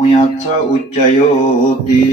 পুয়াচ্ছা উচ্চায়তি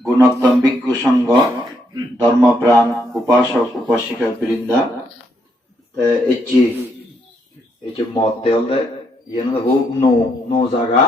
গুণোত্তম ভিক্ষু সংঘ ধর্মপ্রাণ উপাসক উপাসিকা বৃন্দা এই মত দেওয়ালে ইয়েন খুব নো জাগা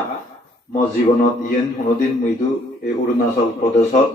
ম জীবনত ইয়েন কোনোদিন মুইদু এই অরুণাচল প্রদেশত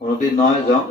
কোনোদিন নয় যাও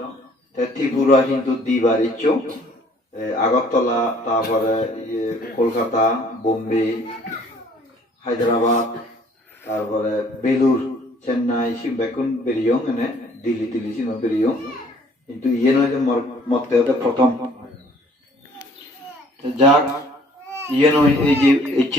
ত্রিপুরা কিন্তু দিবার ইচ্ছু আগরতলা তারপরে কলকাতা বোম্বে হায়দ্রাবাদ তারপরে বেলুর চেন্নাই বেকুন বেরিয়ং এনে দিল্লি দিল্লি সিনো বেরিয়ং কিন্তু ইয়ে নয় যে মতে প্রথম যাক ইয়ে নয় এই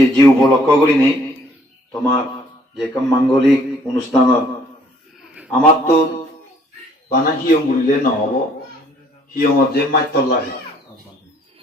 যে উপলক্ষ করি নেই তোমার যে মাঙ্গলিক অনুষ্ঠানত আমার তো বানা হিয়ং ঘুরিলে নহব হিয়ঙত যে মাত্র লাগে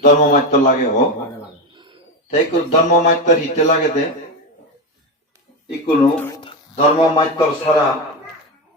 ধর্ম মাত্র লাগে হোক তাই ধর্ম মাত্র হিতে লাগে দে কোনো ধর্ম মাত্র ছাড়া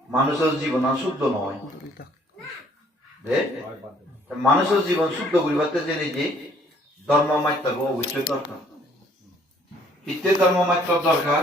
মানুষের জীবন শুদ্ধ নয় মানুষের জীবন শুদ্ধ করিবাতে জেনে যে ধর্ম মাত্র অবশ্যই দরকার হিতে ধর্ম মাত্র দরকার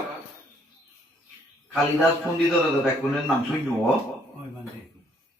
কালিদাস পণ্ডিত ব্যাকুণের নাম শূন্য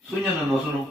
শূন্য ন শুনো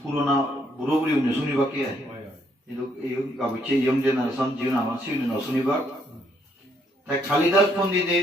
পুরোনা বুড়ো বুড়ি উনি শুনিবা কে গাবছে ইয়ং জেনারেশন জিও নাম শুনি ন শুনিবা তাই কালিদাস পণ্ডিতে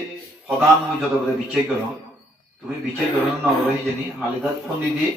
প্রধান যত বিচার করো তুমি বিচার করো না বলে জানি কালিদাস পণ্ডিতে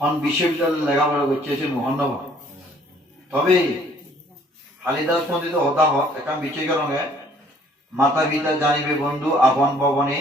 হন বিশ্ববিদ্যালয়ে লেখাপড়া করছে মোহন নব তবে কালিদাস পণ্ডিত হতা হোক একটা বিচার করোগে মাতা পিতা জানিবে বন্ধু আপন ভবনে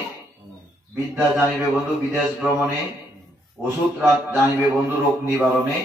বিদ্যা জানিবে বন্ধু বিদেশ ভ্রমণে ওষুধ জানিবে বন্ধু রোগ নিবারণে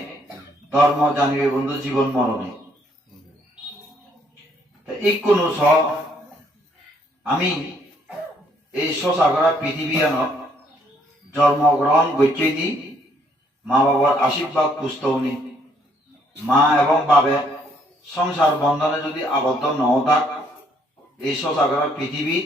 ধর্ম জানিবে বন্ধু জীবন মরণে এই কোন আমি এই শশাগরা পৃথিবী জন্মগ্রহণ করছে দি মা বাবার আশীর্বাদ পুস্তনি মা এবং বাবে সংসার বন্ধনে যদি আবদ্ধ নও থাক এই শশাগরা পৃথিবী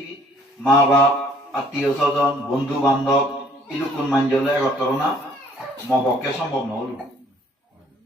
মা বাপ আত্মীয় স্বজন বন্ধু বান্ধব ইলুকুন মাঞ্জলে একত্র না মপক্ষে সম্ভব নহল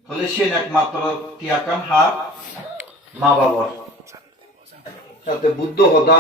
তাহলে সে একমাত্র তিয়াকান হার মা বাবার সাথে বুদ্ধ হতা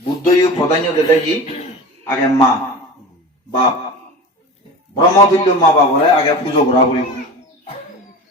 বুদ্ধ প্রাধান্য দেখি আগে মা বাপ ব্রহ্মতুল্য মা বাবরে আগে পুজো করা করিব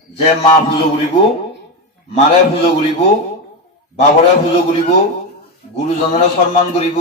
যে মা পুজো করিব মারে পুজো করিব বাবরে পুজো করিব গুরুজনের সম্মান করিব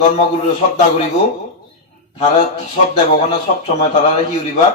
ধর্মগুরুর শ্রদ্ধা করিব তারা শ্রদ্ধা ভগবানের সব সময় তারা হিউরিবা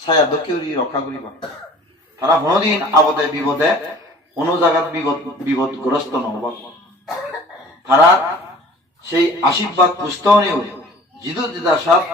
ছায়া দক্ষিউরি রক্ষা করিবা তারা কোনোদিন আবদে বিপদে কোনো জায়গাত বিপদগ্রস্ত নহব তারা সেই আশীর্বাদ পুস্তনীয় জিদু জিদার সাথ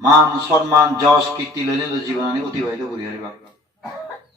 মান সম্মান যশ কীর্তি লইলে জীবনানি অতিবাহিত করি হারিবা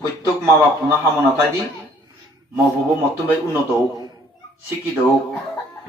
প্রত্যেক মা বাপ পুনঃ কামনা তাই দি মবব মতন ভাই উন্নত হোক শিক্ষিত হোক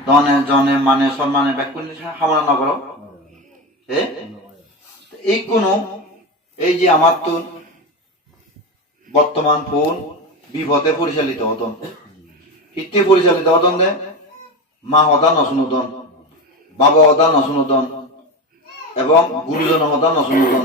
দনে জনে মানে সম্মানে ব্যাকুল কামনা নকর এই কোন এই যে আমার তো বর্তমান ফোন বিপদে পরিচালিত হতন হিতে পরিচালিত হতন দে মা হদা নশুনুদন বাবা হদা নশুনুদন এবং গুরুজন হদা নশুনুদন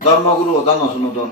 ধর্মগুরু হদা নশুনুদন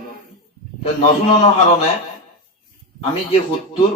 নশুনানোর কারণে আমি যে হুত্তুর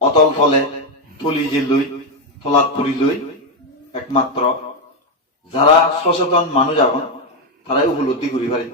অতল ফলে থলি যে লই থলাত পুরি লই একমাত্র যারা সচেতন মানুষ এখন তারাই উপলব্ধি করি পারি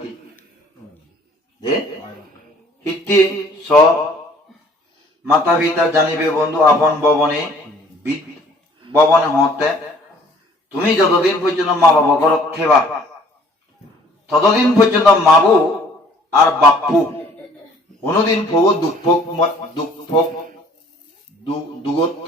যে হিতে স মাতা পিতা জানিবে বন্ধু আপন ভবনে ভবনে হতে তুমি যতদিন পর্যন্ত মা বাবা ঘরত থেবা ততদিন পর্যন্ত মাবু আর বাপ্পু কোনদিন প্রভু দুঃখ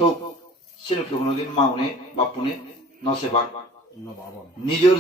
সেরকম কোনদিন মাউনে বাপুনে নসেবা নিজের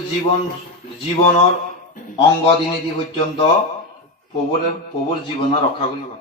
জীবনের অঙ্গ দিনে পর্যন্ত প্রভুর জীবন রক্ষা করিবা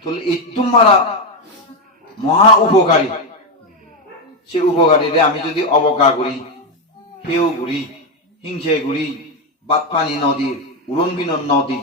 তাহলে এই তোমারা মহা উপকারী সে উপকারীরে আমি যদি অবজ্ঞা করি ফেউ ঘুরি হিংসে ঘুরি বাত পানি নদীর উড়ন বিনন নদী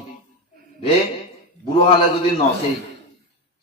রে বুড়ো হালে যদি নসে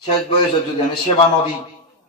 শেষ বয়সে যদি আমি সেবা নদী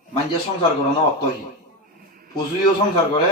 মানুষের সংসার করে না অর্থহীন পশুও সংসার করে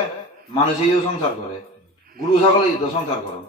মানুষেও সংসার করে গুরু ছাগলে তো সংসার করো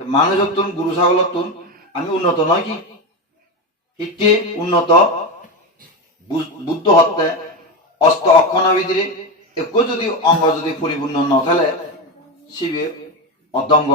মানুষের তুন গুরু ছাগলের তুন আমি উন্নত নয় কি হিতে উন্নত বুদ্ধ হত্যে অস্ত অক্ষণ ভিতরে একো যদি অঙ্গ যদি পরিপূর্ণ নথালে শিবে অদঙ্গ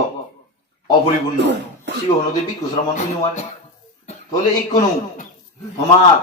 অপরিপূর্ণ শিব হনতে বিকুশ্রমণ পুণ্য মানে তাহলে এই কোনো তোমার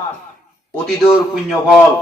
অতীতর পুণ্য ফল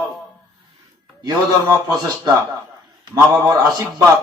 ইহ ধর্ম প্রচেষ্টা মা বাবার আশীর্বাদ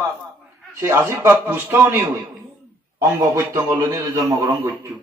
সেই আশীর্বাদ পুষ্টও নিয়ে অঙ্গ প্রত্যঙ্গ নিয়ে জন্মগ্রহণ করছো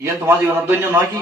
ইয়ান তোমার জীবনের দৈন্য নয় কি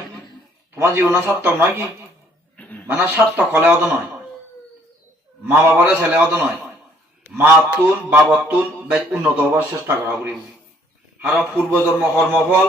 তোমার জীবনের সার্থক নয় কি মানে সার্থক হলে অত নয় মা বাবারে ছেলে অত নয় মা তুন বাবার তুন উন্নত হবার চেষ্টা করা করি আর পূর্ব জন্ম কর্মফল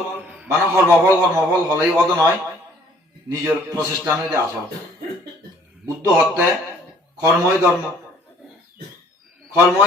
মানে কর্মফল হলেই অত নয় নিজের প্রচেষ্টা নিয়ে আসল বুদ্ধ হত্যে কর্মই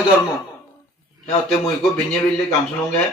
ধর্ম হতে মুইকো ভিন্ন বিল্লি গান শুনুগে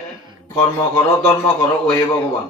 কর্ম করো ধর্ম করো ওহে ভগবান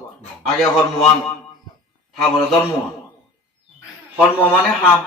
আগে কর্মবান তারপরে ধর্মবান কর্ম মানে হাম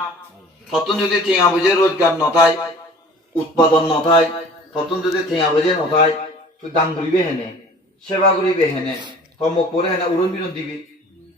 ততন যদি ঠেঙা বুঝে রোজগার নথায় উৎপাদন নথায় ততন যদি ঠেঙা বুঝে নথায় তুই দান করিবে হেনে সেবা করিবে হেনে কর্ম করে হেনে উড়ন বিনোদ দিবি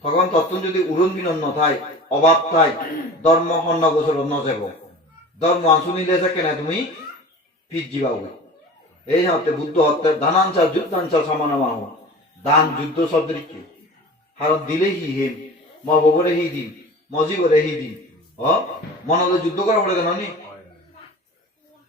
তখন ততন যদি উড়ন বিনোদ নথায় অভাব থাই ধর্ম সন্ন গোচর নযাব ধর্ম আঁচুনিলে থাকে না তুমি ফিট যাবাবো এই হতে বুদ্ধ হত্যার দানাঞ্চাল যুদ্ধাঞ্চাল সমানা মাহ দান যুদ্ধ সদৃশ কারণ দিলে হি হেম মবরে হি দিন মজিবরে হি দিন মনলে যুদ্ধ করা পড়ে কেন নি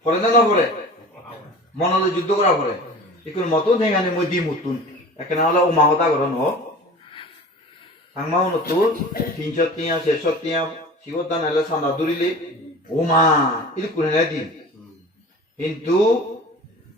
পড়ে না পড়ে মনলে যুদ্ধ করা পড়ে এখন মতন হেঙানি মই দি মতুন এখানে হলে ও মাহতা করন থাংমাও নতুন 300 টিয়া 600 টিয়া শিবদান এলে সান্দা দূরিলে ও মা এটা করে নাই দিন কিন্তু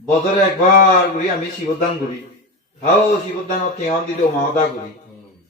বছরে একবার করি আমি শিবদান করি হাও শিবদান ঠেঙান দিলে ও মাহতা করি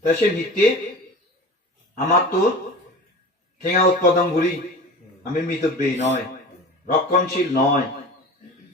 তাই সে ভিত্তি আমার তো ঠেঙা উৎপাদন করি আমি মিতব্যয়ী নয় রক্ষণশীল নয়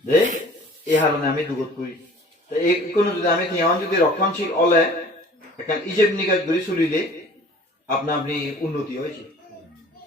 যে এই হারণে আমি দুগত করি তো এই কোনো যদি আমি ঠেঙান যদি রক্ষণশীল হলে এখন হিসেব নিকাশ করি চলিলে আপনি উন্নতি হয়েছে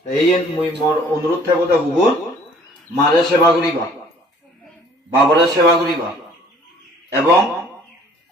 এই মই মোর অনুরোধ থাকতে ভুবন মারে সেবা করিবা বাবারে সেবা করিবা এবং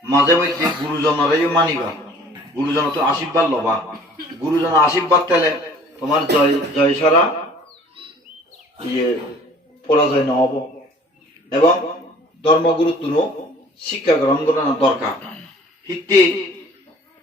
মাঝে মধ্যে গুরুজনরেও মানিবা গুরুজন তো আশীর্বাদ লবা গুরুজন আশীর্বাদ পেলে তোমার জয় সারা পরাজয় নহব এবং ধর্মগুরুত্বও শিক্ষা গ্রহণ করা দরকার হিতে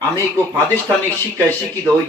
আমি খুব প্রাতিষ্ঠানিক শিক্ষায় শিক্ষিত হই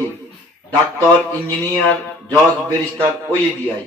ডাক্তার ইঞ্জিনিয়ার জজ ব্যারিস্টার ওই দিয়াই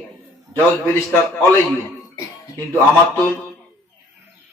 জজ ব্যারিস্টার অলেই কিন্তু আমার তো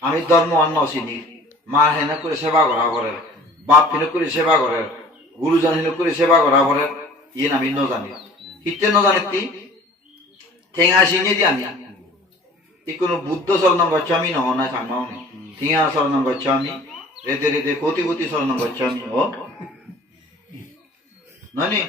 আমি ধর্ম অন্য চিনি মা হেন করে সেবা করা করে বাপ হেন করে সেবা করে গুরুজন হেন করে সেবা করা করে ইয়ে আমি নজানি হিতে নজানি ঠেঙা চিনি দি আমি কোনো বুদ্ধ শরণম গচ্ছামি নহ না সামাও নেই ঠেঙা শরণম গচ্ছামি রেদে রেদে কোটি শরণম গচ্ছামি ও ননি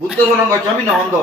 বুদ্ধ শরণম গচ্ছামি নহন্দ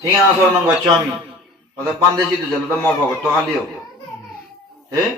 ঠেঙা শরণম গচ্ছামি অর্থাৎ পান্দেশি তো জেলে তো ম ভগত খালি হব হ্যাঁ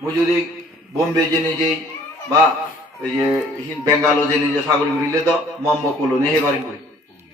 মুই যদি বোম্বে জেনে যাই বা ওই যে বেঙ্গালো জেনে যে সাগর ঘুরিলে তো মম্ম কলোনি হে বাড়ি করি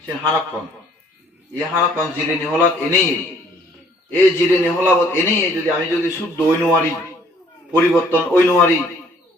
সে হারাক্ষণ এই হারাক্ষণ জিরেনি হলাত এনেই এই জিরেনি হলাবত এনেই যদি আমি যদি শুদ্ধ ওই নোয়ারি পরিবর্তন ওই নোয়ারি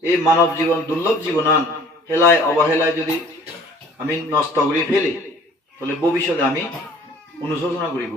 এই মানব জীবন দুর্লভ জীবনান হেলায় অবহেলায় যদি আমি নষ্ট করে ফেলি তাহলে ভবিষ্যতে আমি অনুশোচনা করিব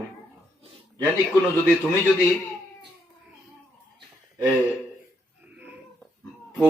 যেন কোনো যদি তুমি যদি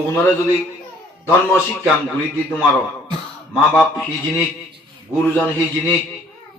ওনারা যদি ধর্ম শিক্ষা ঘুরি দি তোমার মা বাপ হি জিনিস গুরুজন হি জিনিস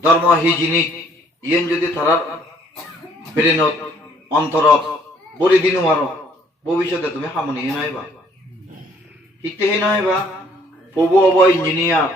ধর্ম হি জিনিস ইয়েন যদি তারার ব্রেনত অন্তরত বলি দিন মারো ভবিষ্যতে তুমি হামনি হে নয়বা শিখতে হে নয়বা প্রভু হব ইঞ্জিনিয়ার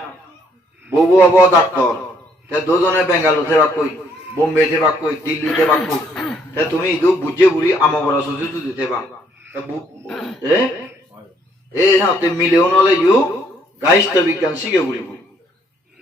ববু হব ডাক্তার দুজনে বেঙ্গালোর সেবা কই বোম্বে সেবা কই দিল্লি সেবা কই তুমি ইদু বুঝে বুড়ি আমা বড় সুযোগ দিতে বা এই মিলেও নলে ইউ গাইস্ত বিজ্ঞান শিখে বুড়িব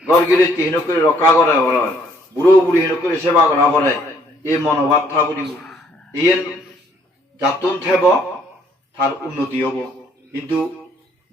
গড় গিরিস্তি হেন করে রক্ষা করা হয় বুড়ো বুড়ি হেন করে সেবা করা হয় এই মনোভাব থা বুড়িব ইয়েন যাতন থেব তার উন্নতি হব কিন্তু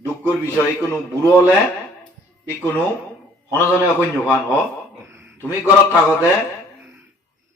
দুঃখের বিষয় কোনো বুড়ো হলে ই কোনো হনজনে সৈন্যবান হ তুমি ঘৰত থাকতে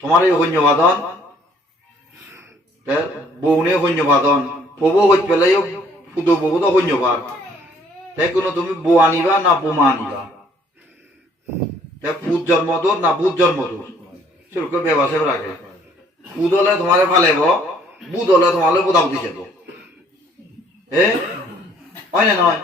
তোমার এই সৈন্যবাদন বৌনে সৈন্যবাদন পবু হইত পেলাইও ফুদ বহুত সৈন্যবাদ তাই কোনো তুমি বউ আনিবা না বোমা আনিবা ফুট জন্ম দোষ না ভূত জন্ম দোষ সেরকম ব্যবসায় রাখে বুধ হলে তোমার ফালেব বুধ হলে তোমার বোধাও দিছে হয় না নয়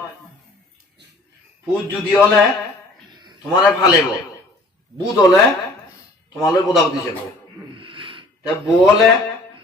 পুজ যদি হলে তোমার ফালেব বুধ হলে তোমার বোধাও দিছে বউ হলে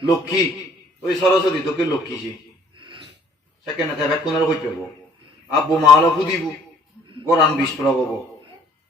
লক্ষ্মী ওই সরস্বতী তোকে লক্ষ্মী সেখানে থাকবে কোন হয়ে পাবো আর বোমা হলে ফুদিব গরান বিষ প্রব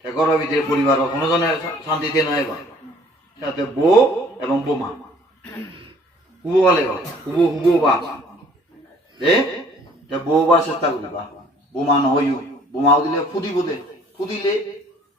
ঘরের ভিতরে পরিবার কোনো জনের শান্তিতে নয় বা সাথে বউ এবং বোমা হুবো বলে হুবো হুবো বা বউ বার চেষ্টা করিবা বোমা নহয় বোমাও দিলে ফুদিব দে ফুদিলে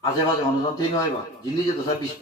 আজে বাজে অনুজন থেকে নয় বা জিল্লি যে দশা বিষ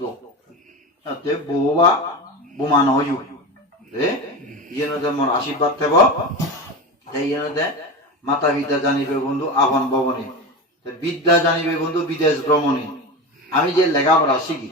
সাথে বউ বা বোমা নহয় ইয়েনতে মোর আশীর্বাদ থেব ইয়েনতে মাতা বিদ্যা জানিবে বন্ধু আহ্বান ভবনে বিদ্যা জানিবে বন্ধু বিদেশ ভ্রমণে আমি যে লেখাপড়া শিখি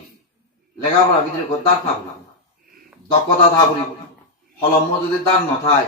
লেখাপড়া ভিতরে দাঁড় থাকলাম দক্ষতা থাকব হলম যদি দাঁড় নথায়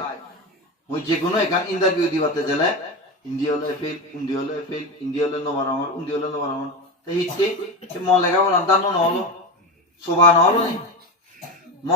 ওই যে কোনো এখান ইন্টারভিউ দিবাতে গেলে হিন্দি হলে ফেল হিন্দি হলে ফেল হিন্দি হলে নবার আমার হিন্দি হলে নবার আমার হিটকে লেখাপড়া দাঁড় নহলো শোভা নহলো নি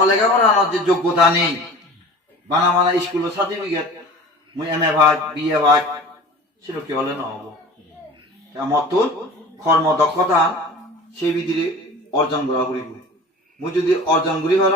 লেখাপড়া যে যোগ্যতা নেই বানা বানা স্কুলের সার্টিফিকেট মুই MA ভাগ BA ভাগ সেটা কি হলে নহব মত কর্ম দক্ষতা সেই বিধিরে অর্জন করা করিব মুই যদি অর্জন করি পার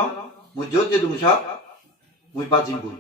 মুই যত যে তুমি সব মুই বাজিম করি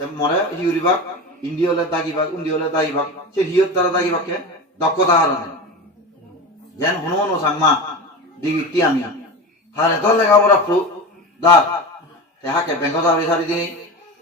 মরে হিউরিবাগ ইন্ডিয়া হলে দাগিবাগ উন্দি হলে দাগিবাগ সে হিয়র দ্বারা দাগিবাগকে দক্ষতা হারানে যেন হনুমান ও সাংমা দিগিতি আমি হারে ধর লেখাপড়া প্রো দা হাকে ব্যাংক চাকরি সারি দিনে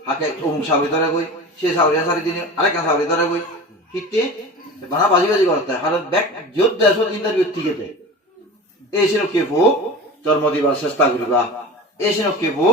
হাকে অমুক চাকরি ধরে গই সে চাকরি সারি দিনে আরেক চাকরি ধরে গই হিতে বানা বাজি বাজি করতে আর ব্যাক যত দেশ ইন্টারভিউ ঠিকেতে এই ছিল কে বউ জন্ম দিবার চেষ্টা করিবা এই ছিল কে বউ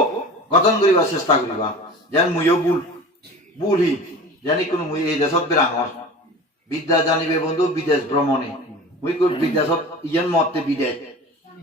গঠন করিবার চেষ্টা করিবা যেন মুইও বুলহি জানি কোন মুই এই দেশত বেরাঙর বিদ্যা জানিবে বন্ধু বিদেশ ভ্রমণে মুই কোন বিদেশত ইয়ান মতে বিদেশ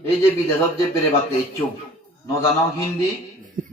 এই যে বিদেশত যে বেড়ে বাতে ইচ্ছুক নজানাও হিন্দি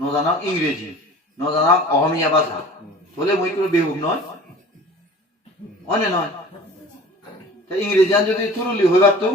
নজানাও ইংরেজি নজানাও অসমীয়া ভাষা বলে মুই কোনো বেহুক নয় অনে নয় ইংরেজি যদি থুরুলি হয়ে পারতো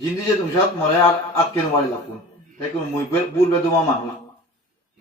জিন্দি যে তুমি সব মরে আর আটকে মারি লাগতো তাই কোন মুই বলবে তোমার মানুষ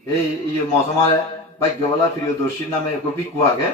এই মশমারে ভাগ্যবেলা প্রিয়দর্শীর নামে পিকু আগে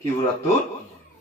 কি বুড়াতো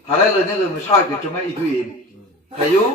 হারাই লইনে সাহায্য চমে ইদুই তাইও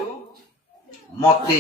মতে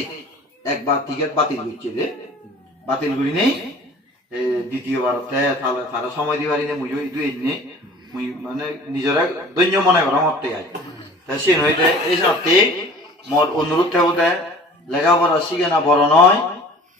একবার টিকেট বাতিল করছে রে বাতিল করি নেই দ্বিতীয়বার তারা সময় দিবারি নেই মুইও ইদুই নেই মুই মানে নিজেরা দৈন্য মনে করা মতে আই তাই সে নইতে এই সত্যি মোর অনুরোধ থাকতে লেখাপড়া শিখে না বড় নয়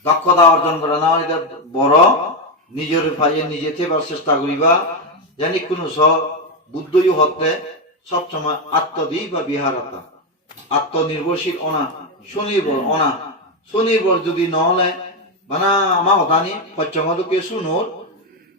দক্ষতা অর্জন করা না এটা বড় নিজের পাইয়ে নিজে থেবার চেষ্টা করিবা জানি কোনো বুদ্ধই হতে সবসময় আত্মদি বা বিহারতা আত্মনির্ভরশীল অনা স্বনির্ভর অনা স্বনির্ভর যদি নহলে বানা আমার হতানি পশ্চিমকে শুনোর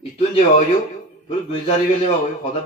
ইতুন যে হইও গুজারি বেলে হই হদা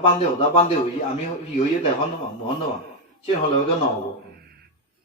বান্ধে হই আমি হইয়ে দেখুন মহন নবা সে হলে হয়তো নহব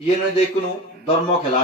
ইয়ে নয় যে কোনো ধর্ম খেলা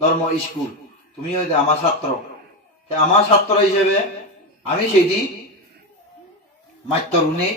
ধর্ম স্কুল তুমি হয়তো আমার ছাত্র আমার ছাত্র হিসেবে আমি সেইটি মাত্রুনি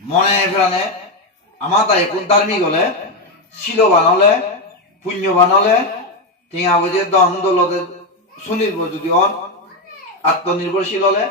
মনে প্রাণে আমার তাই কোন ধার্মিক হলে শিল বানলে পুণ্য বানলে টিঙা বুঝে দ্বন্দ্বলতে সুনির্ভর যদি হন আত্মনির্ভরশীল হলে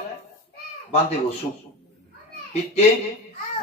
বান্ধিব সুখ ইত্যে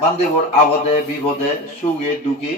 বান্ধিবর আবদে বিপদে সুখে দুঃখে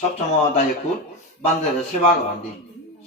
সবসময় দায়কুর বান্ধের সেবা করান দি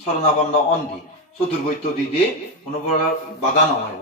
শরণাপন্ন অন্দি চতুর্বৈত্য দিদি কোনো প্রকার বাধা নহয়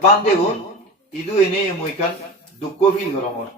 বান্ধে হন ইদু এনে মইখান দুঃখ ফিল গরমর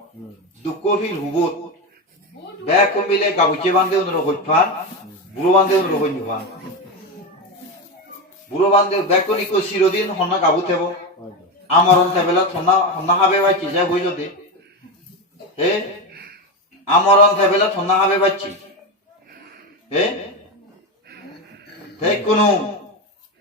দুঃখ ফিল হুবত ব্যাগ কমিলে গাবুচে বান্ধে অনুরোধ হইফান বুড়ো বান্ধে অনুরোধ হইফান বুড়ো বান্ধে ব্যাগ কনিক চিরদিন হন্না গাবু থেব আমরণ থেবেলা হন্না হাবে বাইছি যা বই যদি হে আমরণ থেবেলা হন্না হাবে বাইছি হে তাই কোনো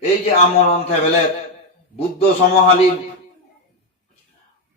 এই যে আমরণ থেবেলে বুদ্ধ সমহালীন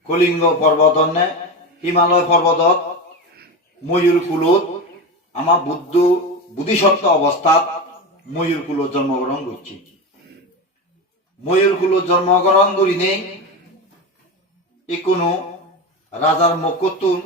কলিঙ্গ পর্বত হিমালয় পর্বতত ময়ূর কুলত আমার বুদ্ধিসত্ত্ব অবস্থাত ময়ূর কুলত জন্মগ্রহণ করছি ময়ূর কুলত জন্মগ্রহণ করি নেই এ কোনো রাজার মুখতুন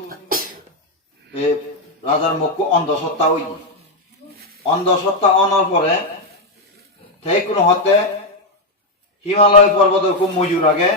রাজার মুখ অন্ধসত্তা হই অন্ধসত্তা অনার পরে তাই কোনো হতে হিমালয় পর্বত খুব মজুর আগে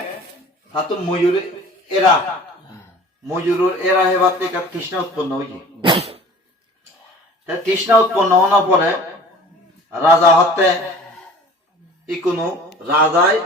হাত মজুর এরা মজুরের এরা হেবার থেকে তৃষ্ণা উৎপন্ন হয়েছে। তৃষ্ণা উৎপন্ন হওয়ার পরে রাজা হতে কোনো রাজায়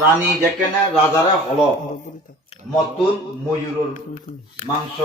রানী যেখানে রাজারা হল মতুন ময়ূরের মাংস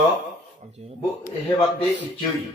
হেবাতে ইচ্ছে হই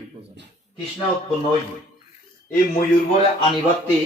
তৃষ্ণা উৎপন্ন হই এই ময়ূর বলে আনিবাতে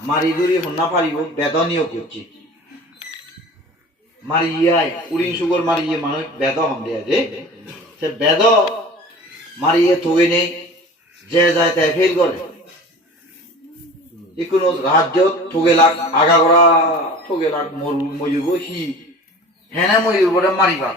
মারি ধরি হন্না পারিব বেদনীয় করছি মারিয়ায় উড়িং সুগর মারিয়ে মানুষ বেদ হন দেয়া যে সে বেদ মারিয়ে থগে নেই যে যায় তাই ফেল করে কোনো রাজ্য থগে লাগ আগাগোড়া থগে লাগ ময়ূর হি হেনে ময়ূর বলে মারিবা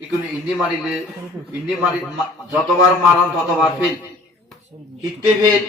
কোনো ইন্দি মারিলে ইন্দি মারি যতবার মারান ততবার ফেল হিতে ফেল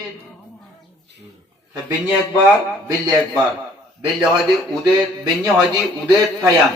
বেঞ্ঞে একবার বেল্লে একবার বেল্লে হয় উদের বেঞ্ঞে হয় উদের তায়ান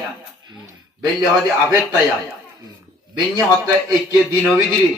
বেল্লে হয় আভের তায়ান বেঞ্ঞে হতে একে দিনবিদিরে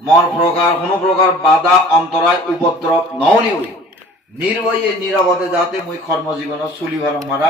মর প্রকার কোন প্রকার বাধা অন্তরায় উপদ্রব নওনি নির্ভয়ে নিরাপদে যাতে মই কর্মজীবন চুলি ভার মারা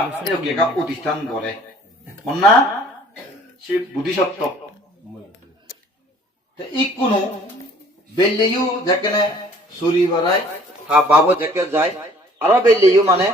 একা প্রতিষ্ঠান করে না সে বুদ্ধিসত্ত্ব এই কোনো বেল্লেও যেখানে চুরি ভাড়ায় বাবু যাকে যায় আরো বেল্লেও মানে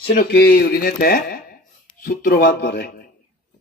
সিনুকে উড়িনেতে সূত্রপাত করে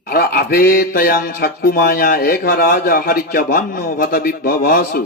আর আভে তয়াং ছাক্কুমায়া এক রাজা হারিচ্চা ভান্ন ভাতা বিভ্বাসু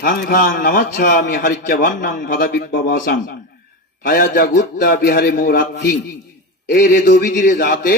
থাং থাং নমচ্ছামি হারিচ্চা ভান্নাং ভাতা বিভ্বাসাং থায়া জাগুত্তা বিহারে মৌরাত্থিং এই রে দবিদিরে যাতে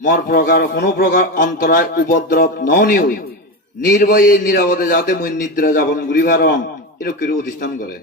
মর প্রকার কোন প্রকার অন্তরায় উপদ্রব ননিও নির্ভয়ে নিরাপদে যাতে মই নিদ্রা যাপন ঘুরিভারম এরকম অধিষ্ঠান করে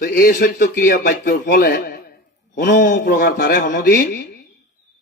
তো এই সত্য ক্রিয়া বাক্যর ফলে কোনো প্রকার তারে হনদিন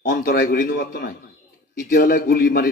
অন্তরায় ঘুরি পারত নাই ইতিহলে গুলি মারি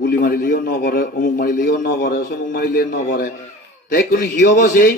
গুলি মারিলেও নভরে অমুক মারিলেও নভরে সমুক মারিলে নভরে তাই কোন হিয়ব সেই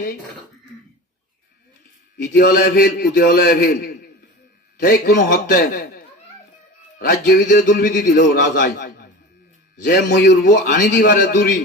ইতিহলে ফেল উতিহলে ফেল তাই কোনো হত্যা রাজ্য ভিতরে দুর্বিধি দিল রাজাই যে ময়ূরবো আনি দিবারে দূরি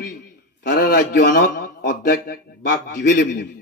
তারা রাজ্য আনত অর্ধেক বাঘ দিবেলে মুই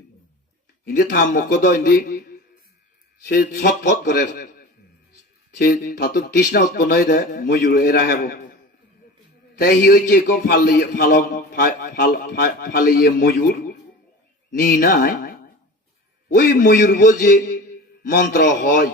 ইন্দি থাম মুখ্য তো ইন্দি সে ছটফট করে সে তাতো তৃষ্ণা উৎপন্ন হয়ে দেয় ময়ূর এরা হেব তাই হি হয়েছে কো ফালিয়ে ময়ূর নি নাই ওই ময়ূরবো যে মন্ত্র হয়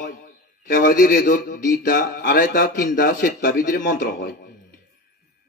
সে হয়তো রেদ দিতা আড়াইটা তিনটা সেটা ভিতরে মন্ত্র হয়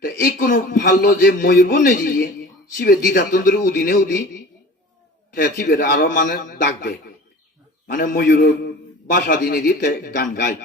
তা এই কোনো ভালো যে ময়ূরবো নে জিয়ে শিবে দিতা তন্দুরি উদিনে উদি থিবে আরো মানে ডাকবে মানে ময়ূর বাসা দিনে দিতে গান গায়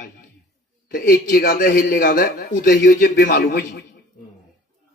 এই গাদে হেললে গাদে উদে হি হয়েছে বেমালু মজি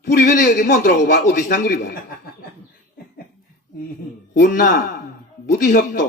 পুরি ফেলে মন্ত্র হবা অধিষ্ঠান করিবা শুন না বুদ্ধিসত্ত্ব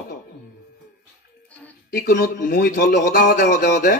ই কোনো মুই থলে হদা হদে হদে হদে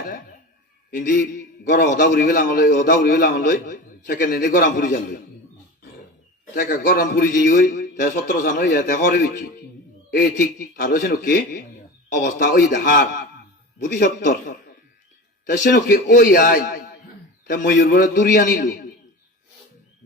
ইন্দি গড় হদা উড়ি ফেলাঙলৈ সেখানে গরম পুরি জানল তাকে গরম পুরি যে ওই 17 জান হয়ে যায় হরে দিচ্ছি এই ঠিক তার হয়েছে কি অবস্থা ওই দেহার বুদ্ধিসত্তর তাই সে কি ওই আয় তা ময়ূর বলে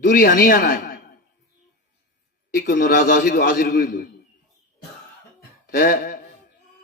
দূরি আনিয়া নাই ই কোন রাজা আসিল আজির করিল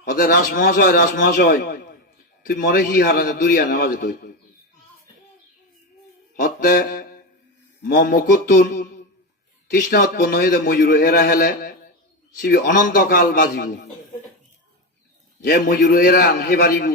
হতে রাসমহাশয় তুই মরে হি হারানে দূরি আনা বাজে তুই হতে মুকুতুন তৃষ্ণা উৎপন্ন হয়ে ময়ূর এরা হেলে শিবি অনন্তকাল বাজিব যে ময়ূর এরা হে বাড়িব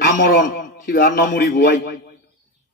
আমরণ শিবি আর নমরিব আই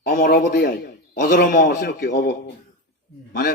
অমর অবধি আই অজরমর কি অব মানে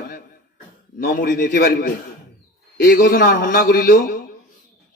নমরি নিতে পারিব এই ঘটনা হন্যা করিল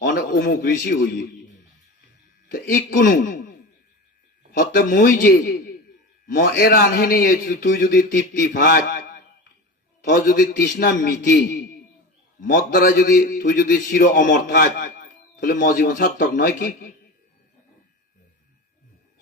অনেক অমুক ঋষি হইয়ে এই কোনো হতে মই যে ম এরা আনহেনে তুই যদি তৃপ্তি ভাত তো যদি তৃষ্ণা মিটি মদ দ্বারা যদি তুই যদি চির অমর থাক তাহলে ম জীবন সার্থক নয় কি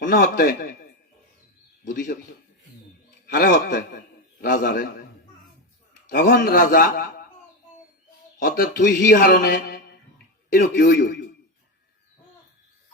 না হতে বুদ্ধি হারে হতে রাজারে তখন রাজা হতে তুই হি হারণে এর কি হইল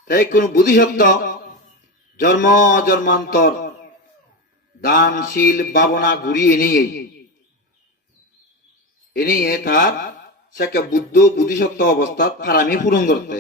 তাই কোন বুদ্ধিসত্ত্ব জন্ম জন্মান্তর দানশীল ভাবনা ঘুরিয়ে নিয়ে তার সেকে বুদ্ধ বুদ্ধিসত্ত্ব অবস্থা ফারামি পূরণ করতে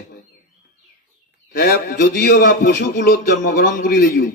যদিও বা পশুকুলত জন্মগ্রহণ করিলেও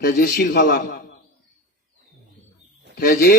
যে শিল ফালার যে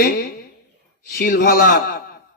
শিল ফালার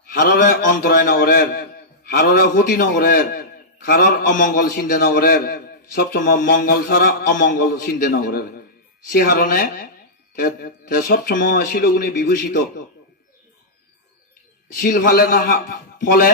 হাররে অন্তরায় নগরের হাররে ক্ষতি নগরের কারোর অমঙ্গল চিন্তা নগরের সবসময় মঙ্গল ছাড়া অমঙ্গল চিন্তা নগরের সে হারণে সবসময় শিলগুণী বিভূষিত শিল ফালে না ফলে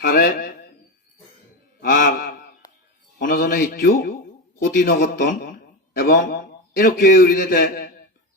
থারে আর অনজনে ইচ্ছু ক্ষতি নগর্তন এবং এরকম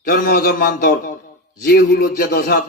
জন্ম জন্মান্তর যে হুল যে দশাত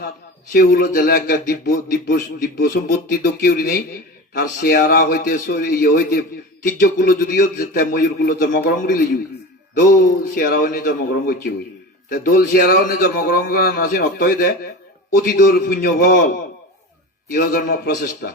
সে হুল জেলে একটা দিব্য দিব্য দিব্য সম্পত্তি তো কেউ নেই তার শেয়ারা হইতে হইতে তির্য কুলো যদিও ময়ূর কুলো জন্মগ্রহণ করিলে দোল শেয়ারা হইনে জন্মগ্রহণ করছে বই দোল শেয়ারা হইনে জন্মগ্রহণ করার নাসিন অর্থ হইতে অতীতর পুণ্য ফল ইহ জন্ম প্রচেষ্টা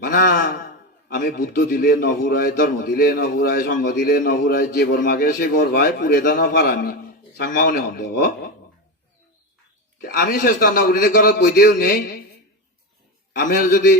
মানা আমি বুদ্ধ দিলে নহুরায় ধর্ম দিলে নহুরায় সঙ্গ দিলে নহুরায় যে বর মাগে সে বর ভাই পুরে দানা ফারামি সাংমাউনে হন দেব আমি চেষ্টা নগরীতে ঘরত বইতেও নেই আমি যদি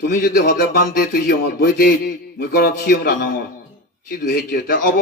তুমি যদি হতে বান্ধে তুই সিয়মত বইতে মুই ঘরত সিয়ম রানমর সিধু হেঁচে তা অব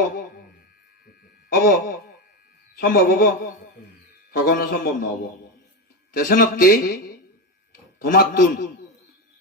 সম্ভব হব কখনো সম্ভব নহব তেসনতে তোমার তুন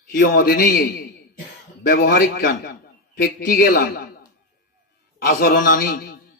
সিয়মতে নেই ব্যবহারিক কান প্র্যাকটিক্যাল আচরণ আনি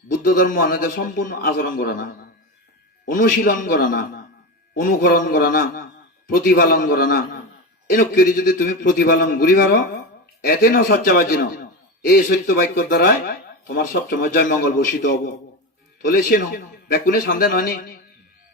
বুদ্ধ ধর্ম আনতে সম্পূর্ণ আচরণ করা না অনুশীলন করা না অনুকরণ করা না প্রতিপালন করা না এনকে যদি তুমি প্রতিপালন করি পারো এতে না সচ্চাবাজি ন এই সত্য বাক্যর দ্বারাই তোমার সবসময় জয় মঙ্গল বর্ষিত হব তোলে সে ব্যাকুনে সান্দে নয়নি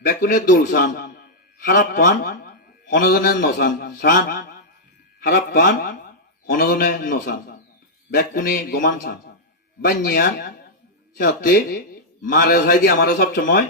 ব্যাকুনে দোল সান খারাপ পান হনজনের নসান সান খারাপ পান হনজনে নসান ব্যাকুনে গোমান সান বান্যা সাথে মারে সাইদি আমার সবসময়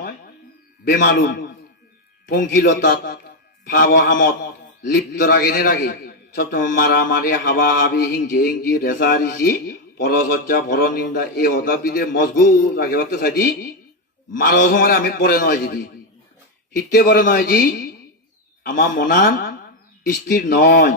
বেমালুম পঙ্কিলতা ফাব হামত লিপ্ত রাগেনে রাগে সবসময় মারামারি হাবা হাবি হিংসে হিংসি রেসারিসি পরসচ্চা পর নিন্দা এই হতাবিদে মজবুত রাগে বাতে সাইদি মারো সময় আমি পরে নয় যদি হিতে পরে নয় জি আমার মনান স্থির নয়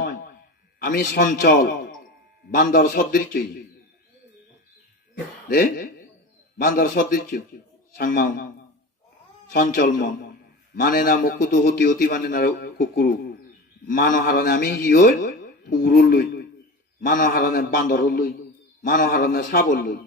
আমি সঞ্চল বান্দর সদৃশ্য দে বান্দর সদৃশ্য সাংমা সঞ্চল মন মানে না মুকুতু হতি হতি মানে না কুকুরু মানব হারণে আমি হিওর কুকুরুর লই মানব হারণে বান্দর লই মানব হারণে সাবল লই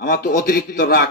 আমার তো অতিরিক্ত রাগ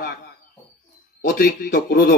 অতিরিক্ত ক্রোধ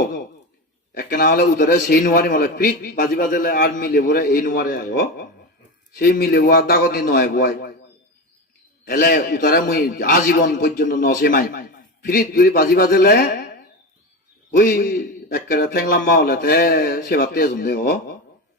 একখানা হলে উদরে সেই নুয়ারি মলে ফ্রিজ বাজি বাজলে আর মিলে বলে এই নুয়ারে আয় সেই মিলে ওয়া দাগতি নয় বয় এলে উতারে মুই আজীবন পর্যন্ত নসে মাই ফ্রিজ গুলি বাজি বাজলে ওই একেবারে ঠেংলাম মা হলে সেবা তেজ দেহ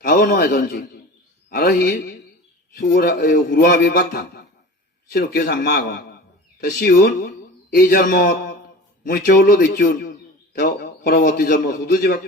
তাও নয় জনছি আর হি হুরুহাবি বাথা সে কে সাং মা গন সিউন এই জন্ম মুই চৌলো দেখুন তাও পরবর্তী জন্ম শুধু যাবা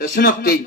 সেনতেই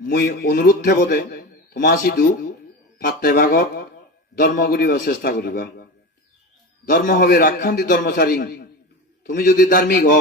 মুই অনুরোধ থেবতে তোমার সিধু ফাত্তে ভাগত ধর্ম করিবা চেষ্টা করিবা ধর্ম হবে রাক্ষান্তি ধর্মচারী তুমি যদি ধার্মিক হ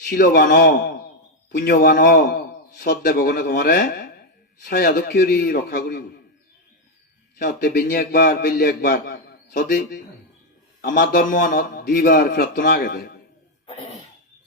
শিলবান পুণ্যবান সদ্দেবগণে তোমারে ছায়া দক্ষিণী রক্ষা করিব সাথে বেঞ্জে একবার বেল্লে একবার সদি আমার ধর্ম আনত দিবার প্রার্থনা গেতে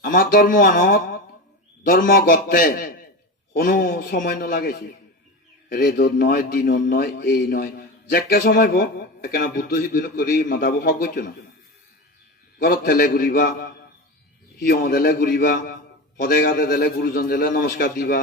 আমার ধর্ম আনত ধর্ম গত্তে কোনো সময় না লাগেছে রেদত নয় দিনত নয় এই নয় যেকে সময় পো এখানে বুদ্ধ সিদ্ধ করি মাতাব হক করছো না ঘরত থেলে ঘুরিবা হিয়ম দিলে ঘুরিবা পদে গাতে দিলে গুরুজন দিলে নমস্কার দিবা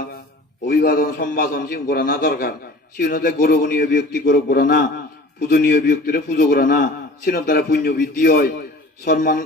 অভিবাদন সম্ভাষণ সিং করা না দরকার সিনতে গৌরবনীয় ব্যক্তি গৌরব করা না পূজনীয় ব্যক্তিরে পুজো করা না সিনের দ্বারা পুণ্য বৃদ্ধি হয় সম্মান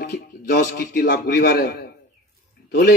যশ কীর্তি লাভ করিবারে তাহলে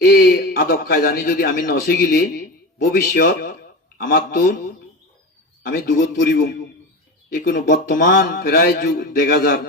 এই আদব কায়দানি যদি আমি নশিগিলি ভবিষ্যৎ আমার তো আমি দুগত পড়িব এই কোনো বর্তমান প্রায় যুগ দেখা যার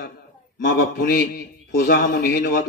মা বাপ পুনি ফোজা হামনি হীনবাদ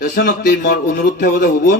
তেসনতে মোর অনুরোধ থাকবে হবন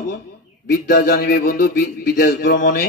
বিদ্যা জানিবে বন্ধু বিদেশ ভ্রমণে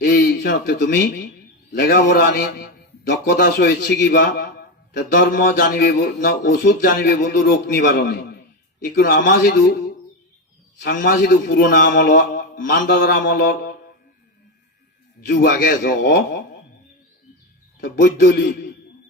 এই সনতে তুমি লেখাপড়া আনি দক্ষতা সহিত শিখিবা ধর্ম জানিবে না ওষুধ জানিবে বন্ধু রোগ নিবারণে এই কোনো আমার সিধু সাংমা সিধু পুরোনা আমল মানদাদার আমলর যুগ আগে বৈদ্যলি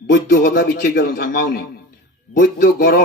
বৈদ্য হতা বিচ্ছেদ গেল থাকমাওনি বৈদ্য গড়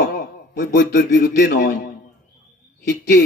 মই বৈদ্যর বিরুদ্ধে নয় হিতে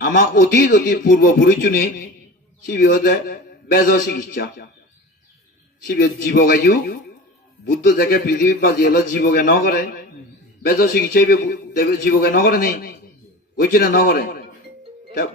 আমার অতীত পূর্বপুরুষ চুনে শিবিহতে বেজ চিকিৎসা শিবির জীবগায়ু বুদ্ধ যাকে পৃথিবী বাজি এলো জীবকে ন করে বেজ চিকিৎসা জীবকে ন করে নেই ওই চিনে ন করে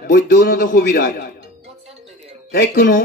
বৈদ্য তো কবিরায় তাই কোনো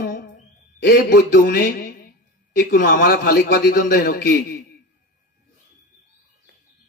এই বৈদ্য উনি এই কোনো আমার থালিক বাদি দন দেয় কি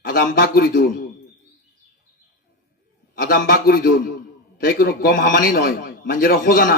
আদাম বাগুরি দুন আদাম বাগুরি দুন তাই কোনো কম হামানি নয় মাঞ্জেরা খোঁজা না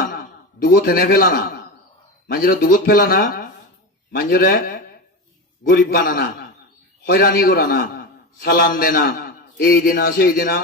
দুগত হেনে ফেলা না মাঞ্জেরা দুগত ফেলা না মাঞ্জরে গরিব বানানা হয়রানি করা না সালান দেনা এই দেনা সেই দেনা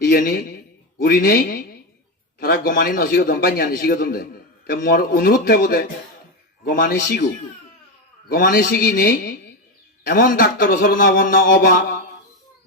ইয়ানি গুড়ি নেই তারা গমানি নসিগতম পাঞ্জানি সিগতম দে তে মোর অনুরোধ থাকবো দে গমানি শিগু গমানি শিগি নেই এমন ডাক্তার শরণাবন্ন অবা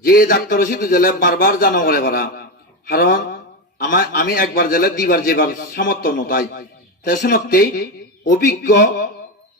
যে ডাক্তার সিধু জেলে বারবার জানো বলে পারা কারণ আমি একবার জেলে দিবার যেবার সামর্থ্য নতাই তেসনতেই অভিজ্ঞ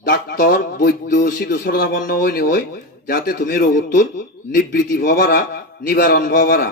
ডাক্তার বৈদ্য সিধু শরণাপন্ন হইনি হই যাতে তুমি রোগতুর নিবৃত্তি ভবারা নিবারণ ভবারা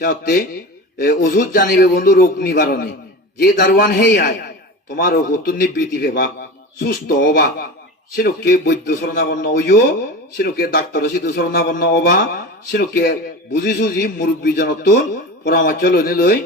যাতে ওষুধ জানিবে বন্ধু রোগ নিবারণে যে দারওয়ান হেই আয় তোমার রোগতুর নিবৃত্তি ভেবা সুস্থ হবা সেরকে বৈদ্য শরণাপন্ন হইও সেরকে ডাক্তার সিধু শরণাপন্ন হবা সেরকে বুঝি সুঝি মুরব্বী জনতুন পরামর্শ লই লই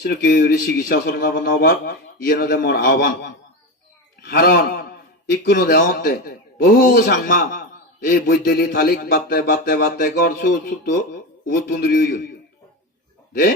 সেরকে চিকিৎসা শরণাপন্ন হবার ইয়েনদে মোর আহ্বান কারণ ইকুনো দেহতে বহু সাংমা এই বৈদ্যলি থালিক বাতে বাতে বাতে কর সুত উভত তুন্দুরি হইও দে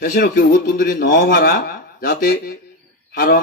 তেসেনকে উভত তুন্দুরি ন ভাড়া যাতে কারণ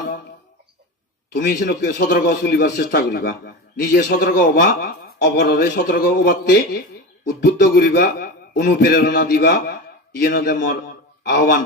তুমি সেনকে সতর্ক চলিবার চেষ্টা করিবা নিজে সতর্ক হবা অপরের সতর্ক হবাতে উদ্বুদ্ধ করিবা অনুপ্রেরণা দিবা ইয়েনদে মোর আহ্বান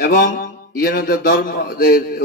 এবং ইয়েনদে ধর্ম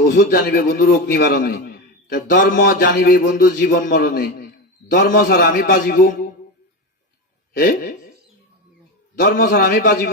ওষুধ জানিবে বন্ধু রোগ নিবারণে ধর্ম জানিবে বন্ধু জীবন মরণে ধর্ম ছাড়া আমি বাজিব হে ধর্ম ছাড়া আমি বাজিব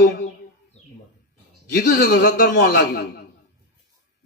জিদু ধর্ম লাগিব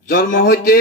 জন্ম হইতে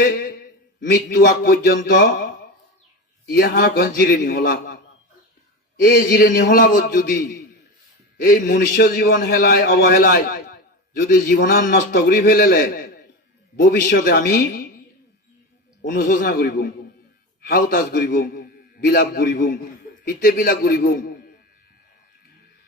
মৃত্যু আগ পর্যন্ত ইয়ে হারাখন জিরেনি হলা এই জিরেনি হলাবত যদি এই মনুষ্য জীবন হেলায় অবহেলায় যদি জীবনান নষ্ট করে ফেলেলে ভবিষ্যতে আমি অনুশোচনা করিব হাউতাজ করিব বিলাপ করিব হিতে বিলাপ করিব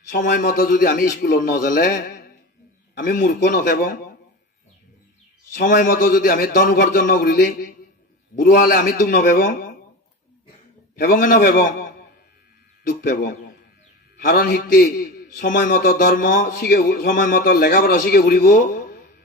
সময় মতো যদি আমি স্কুলত নজালে আমি মূর্খ নথেব সময় মতো যদি আমি ধন উপার্জন নকরিলে বুড়ো হলে আমি দুঃখ নভেব হেবঙে নভেব দুঃখ পেব কারণ হিতে সময় মতো ধর্ম শিখে সময় মতো লেখাপড়া শিখে ঘুরিব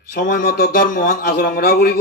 সময় মতো ধর্ম আচরণ করা ঘুরিব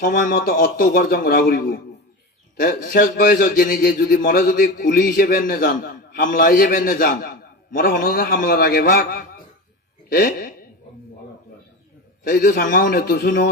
সময় মতো অর্থ উপার্জন করা ঘুরিব শেষ বয়সত জেনে যে যদি মরে যদি কুলি হিসেবে নে যান হামলা হিসেবে নে যান মরে হন হামলার আগে ভাগ তাই তো সাংমাও নে তো শুনো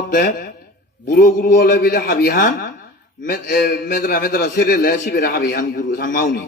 বুড়ো গুরু হলে বিলে হাবিহান মেদরা মেদরা সেরেলে শিবের হাবিহান গুরু সাংমাউনি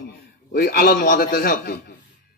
ওই আলো নোয়া দিতে সাথে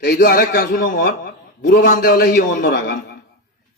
তাই তো আরেক কান শুনো মর বুড়ো বান্ধে হলে হি অন্য রাগান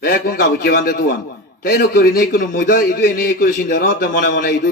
এখন কাবুচে বান্ধে তুয়ান তাই নকরি নেই কোনো ময়দা ইদু এনে করে চিন্তা নতে মনে মনে ইদু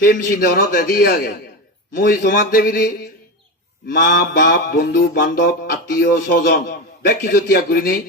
থেম চিন্তা নতে দিয়ে আগে মুই তোমার দেবিলি মা বাপ বন্ধু বান্ধব আত্মীয় স্বজন ব্যাগ কিছু ত্যাগ করি নেই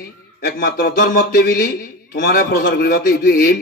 একমাত্র ধর্ম টেবিলি তোমার প্রচার করিবাতে ইদু এম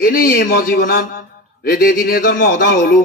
এনেই এম জীবনান রেদে দিনে ধর্ম অদা হলু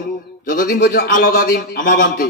যতদিন পর্যন্ত আলাদা দিন আমা বানতে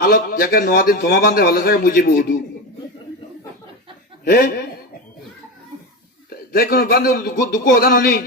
আলত যাকে নোয়া দিন তোমা বানতে হলে তাকে বুঝে বহুদু হে দেখুন বান্ধে দুঃখ অদান নেই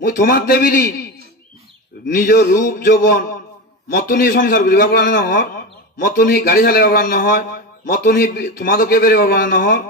মুই তোমার দেবিলি নিজ রূপ যৌবন মতনি সংসার করিবা পারা নহয় মতনি গাড়ি চালাইবা পারা নহয় মতনি তোমাদেরকে বেরিবা পারা নহয়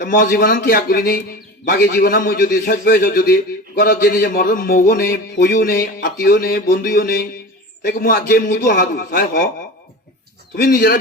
ম জীবন ত্যাগ করি নেই বাকি জীবন মুই যদি শেষ বয়স যদি ঘরত যে নিজে মর মগো নেই ফইও নেই আত্মীয় নেই বন্ধুও নেই তাই মু যে মুদু হাদু তাই হ তুমি নিজেরা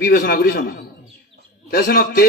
বিবেচনা করিস না তেসনতে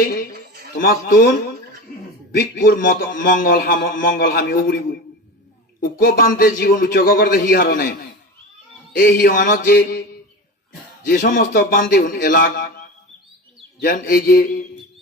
তোমার তোন বিকুর মঙ্গল হামি উড়িব উক্ক বান্ধে জীবন উচ্চক করতে হি হারণে এই হিমানত যে সমস্ত বান্ধে এলাক যেন এই যে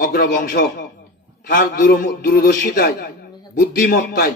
অগ্রবংশ তার দূরদর্শিতায় বুদ্ধিমত্তায়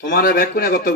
তোমার ব্যাকুনে কত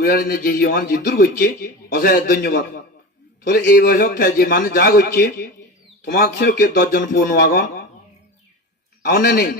যে হিমান যে দূর করছে অসহায় ধন্যবাদ তাহলে এই বয়সক যে মানে যা করছে তোমার ছিল কে 10 জন পূর্ণ আগন আউনে নেই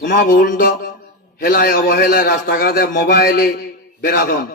তোমার বলুন তো হেলায় অবহেলায় রাস্তাঘাটে মোবাইলে বেড়াদন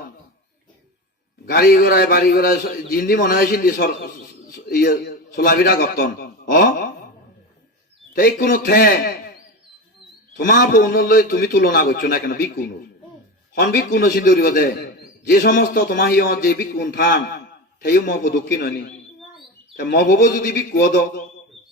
গাড়ি ঘোড়ায় বাড়ি ঘোড়ায় জিন্দি মনে হয় সিন্দি ইয়ে চলাফেরা করতন তাই কোনো তোমার পৌনলৈ তুমি তুলনা করছো না কেন বিকুন হন বিকুন সিন্ধু দে যে সমস্ত তোমার যে বিকুন থান তাইও মহ দক্ষিণ হয়নি মহব যদি বিকু দ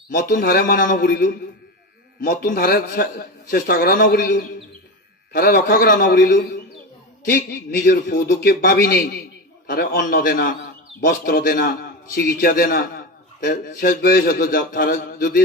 মতন ধারে মানা নকরিল মতন ধারে চেষ্টা করা নকরিল তারা রক্ষা করা নকরিল ঠিক নিজের দুঃখে ভাবি নেই তারা অন্ন দেনা বস্ত্র দেনা চিকিৎসা দেনা শেষ বয়স হতো তারা যদি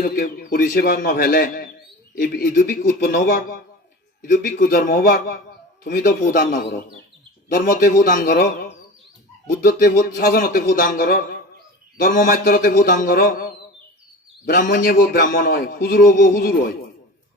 পরিষেবা ন ফেলে ইদু বিক্ষু উৎপন্ন হবাক ইদু বিক্ষু ধর্ম হবাক তুমি তো প্রদান না করো ধর্মতে প্রদান করো বুদ্ধতে শাসনতে প্রদান করো ধর্মমাত্রতে প্রদান করো ব্রাহ্মণ্য ব্রাহ্মণ হয় হুজুর হবো হুজুর হয়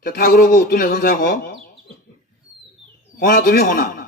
ঠাকুর হবো তুমি হনা তুমি হনা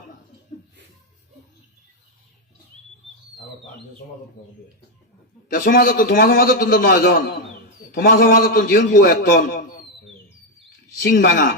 সমাজত তোমার সমাজত নয় জন তোমার সমাজত জীবন ফু এতন সিং ভাঙা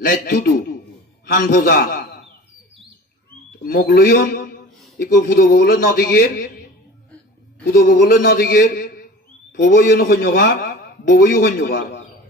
লেট তুদু হান ভোজা মোক লইন ইকো ফুদো বলে নদীগের ফুদো বলে নদীগের ফবইন হন্যবার ববইও হন্যবার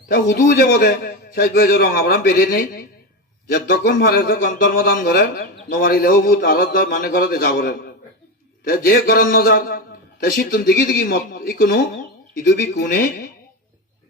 তা হুদু যাব দে শেষ বয়ে রং আবরাম পেরে নেই যতক্ষণ ভারে তখন ধর্মদান করে নবারিলেও ভূত আলাদ মানে ঘরে যাবরেন তে যে করেন নজার তা শীতন দিকে দিকে মত ইকোনো ইদুবি কোনে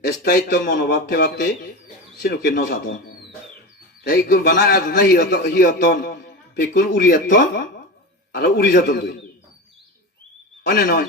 স্থায়িত্ব মনোভাব থেবাতে সিনুকে নসাদন তাই গুণ বানা আদনা হিয়তন পেকুন উড়িয়াতন আর উড়ি যাতন দুই অনে নয়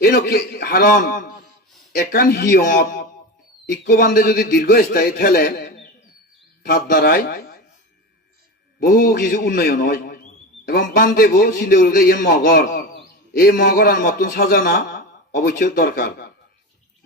এনকে হারন একান হিয়ত ইক্কো বান্ধে যদি দীর্ঘস্থায়ী ঠেলে তার দ্বারাই বহু কিছু উন্নয়ন হয় এবং বান্ধেব সিন্ধে ইয়ে মগর এই মগরান মতন সাজানা অবশ্যই দরকার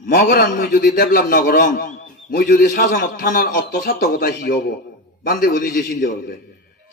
মগরান মুই যদি ডেভেলপ নগরম মুই যদি সাজানো থানার অর্থসার্থকতা হি হব বান্ধেব নিজে সিন্ধে করবে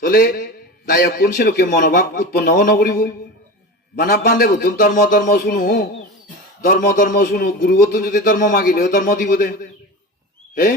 তাহলে তাই কোন সেরকম মনোভাব উৎপন্ন নকরিব বানাব বান্ধেব তুমি ধর্ম ধর্ম শুনু ধর্ম শুনু গুরুবত যদি ধর্ম মাগিলে ধর্ম দিব দে হে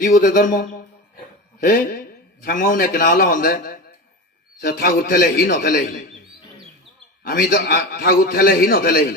দিব দে ধর্ম হে সাংমাও নে কেনা হলা হন্দে সে ঠাকুর ঠেলে হি নথেলে হি আমি তো ঠাকুর ঠেলে হি নথেলে হি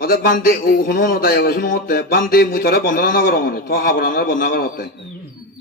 হতে বান্ধে ও শুনো তাই শুনো হতে বান্ধে মুই থরে বন্দনা নগর মনে তো হাবরানার বন্দনা কর হতে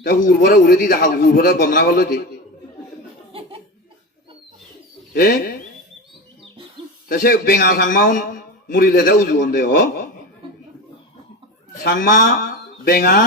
তা উর্বরে উড়ে দি দেখা উর্বরে বন্দনা করলো দি হে তা সে বেঙা সাংমাও মুড়িলে দে উজু হন্দে ও সাংমা বেঙা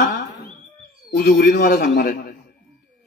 উজু গুড়ি নোয়ারে সাংমারে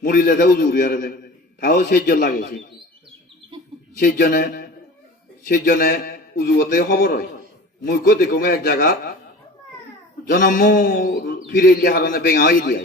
মুড়িলে দে উজু গুড়ি আরে দে তাও সেই জন লাগেছে সেই জনে উজুতে খবর হয় মুখ দেখো এক জায়গা জন্ম ফিরে এলিয়ে হারানে বেঙা হয়ে দিয়ে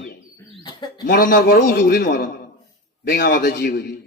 মরণার পরে উজু করি মরণ বেঙা বাদে জি করি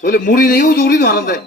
তাহলে মুড়ি নেই উজু করি মারান দেয়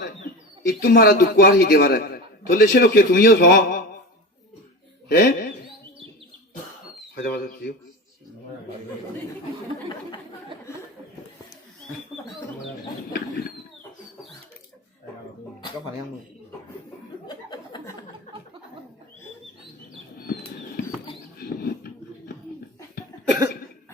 ইতুম মারা দুঃখ আর হিতে পারে তাহলে সেরকম কে তুমিও সহ হ্যাঁ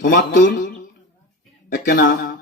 তোমার তুন একনা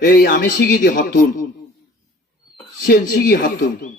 এই আমি শিখি দি হতুন সেন শিখি হাতুন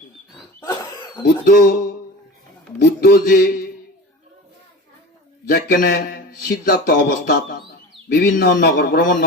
বুদ্ধ যে যেখানে সিদ্ধার্থ অবস্থা বিভিন্ন নগর ভ্রমণ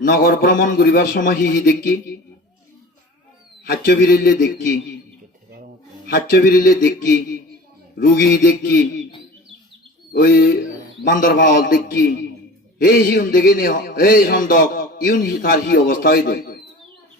নগর ভ্রমণ করিবার সময় হি দেখি হাচ্য বিরিলে দেখি রুগী দেখি ওই বান্দর ভাওয়াল দেখি এই হিউন দেখে নি এই সন্দক ইউন তার হি অবস্থা হয়ে দেয়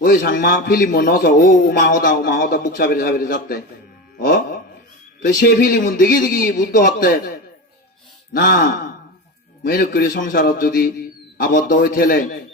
ওই সাংমা ফিলিম নস ও মাহদা বুক সাবেরে যাতে ও তো সেই ফিলিম দেখি বুদ্ধ হতে না মেহনত করে সংসারত যদি আবদ্ধ হয়ে থেলে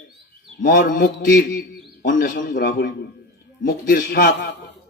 মর মুক্তির অন্বেষণ করা পড়িব মুক্তির স্বাদ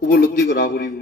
উপলব্ধি করা পড়িব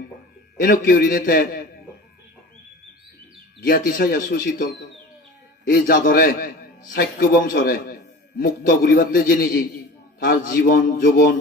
এনে কেউ ঋণেতে জ্ঞাতি সাইয়া সুশীতল এই জাদরে সাক্ষ্য বংশরে মুক্ত করিবাতে জেনে যে তার জীবন যৌবন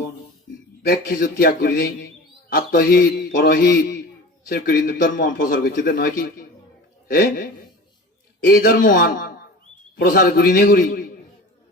ব্যাখ্যিত ত্যাগ করি নেই আত্মহিত পরহিত সে করি ধর্মওয়ান প্রচার করছে নয় কি এই ধর্মওয়ান প্রচার করি নে করি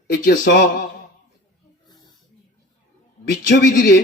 এই যে বিশ্ববিধিরে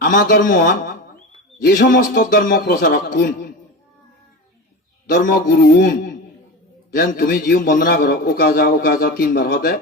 আমার ধর্মওয়ান যে সমস্ত ধর্ম প্রচারক কোন ধর্ম গুরু যেন তুমি জিও বন্দনা করো ও কাজা 3 বার হতে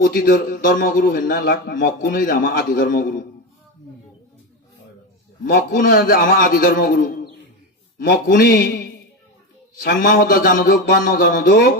অতি ধর্মগুরু হেন না লাখ মক্কুনই আমার আদি ধর্মগুরু মক্কুন আমার আদি ধর্মগুরু মক্কুনি সাংমা হতা জানদোক বা ন জানদোক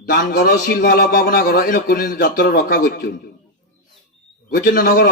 দান করো শিল ভালো ভাবনা করো এরকম যাত্রা রক্ষা করছুন না নগর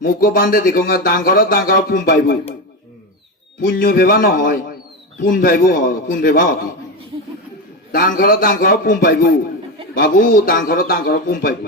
মুখ বান্ধে দেখো দান করো পুন পাইব পুণ্য ভেবা নহয় পুন ভাইব পুন ভেবা হতি দান করো পুন পাইব বাবু দান করো পুন পাইব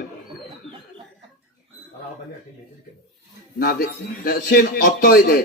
না সে অর্থ দে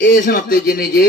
এই সেনাতে জেনে যে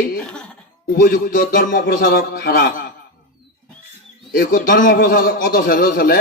উপযুক্ত ধর্ম প্রচারক খারাপ এক ধর্ম প্রচারক অত ছেলে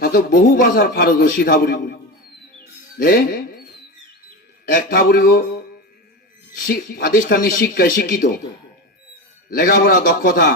তা তো বহু ভাষার পারদর্শী থাবুরিব এক থাবুরিব প্রাতিষ্ঠানিক শিক্ষায় শিক্ষিত লেখাপড়া দক্ষতা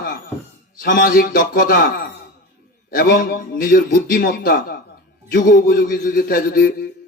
সামাজিক দক্ষতা এবং নিজের বুদ্ধিমত্তা যুগ উপযোগী যদি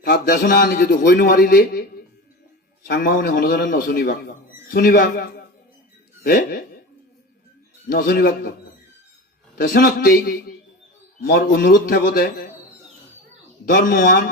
তার দেশনা আনি যদি হইন মারিলে সাংমাউনি হনজনের শুনিবা নশুনিবা তো সেনতেই মোর অনুরোধ থাকতে ধর্মওয়ান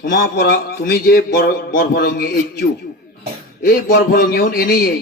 তোমার পরা তুমি যে বরফরঙ্গি ইচ্ছু এই বরফরঙ্গি এনেই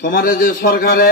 তোমার যে সরকারে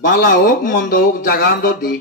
বালা হোক মন্দ হোক জাগান তো দি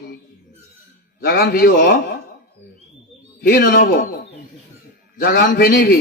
জাগান ভিও হি নব জাগান ফেনি ভি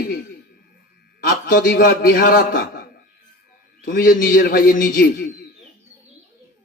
আত্মদিবা বিহারাতা তুমি যে নিজের ভাইয়ে নিজে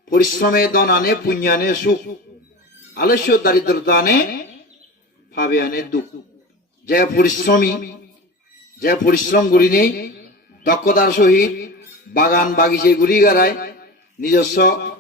পরিশ্রমে দন আনে পুণ্যানে সুখ আলস্য দারিদ্রতা আনে ভাবে আনে দুঃখ যে পরিশ্রমী যে পরিশ্রম করি নেই দক্ষতার সহিত বাগান বাগিচে ঘুরি গাড়ায় নিজস্ব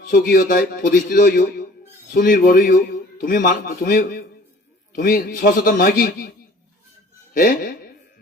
স্বকীয়তায় প্রতিষ্ঠিত হইও সুনির্ভর হইও তুমি সচেতন নয় কি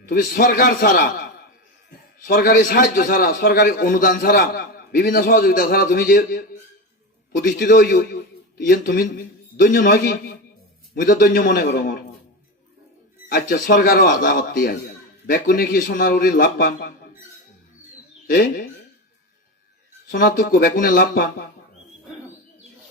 তুমি সরকার ছাড়া সরকারি সাহায্য ছাড়া সরকারি অনুদান ছাড়া বিভিন্ন সহযোগিতা ছাড়া তুমি যে প্রতিষ্ঠিত হইও তুমি দৈন্য নয় কি মুই তো দৈন্য মনে করো আমার আচ্ছা সরকারও আদা হতে আই বেকুনে কি সোনার উড়ি লাভ পান সোনার তুক্য বেকুনে লাভ পান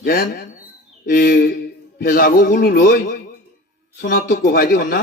যেন ফেজাবো হুলু লই সোনার তুক্য ভাই দিও না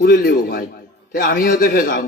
পুরিল দেব ভাই আমি হতে ফেজাব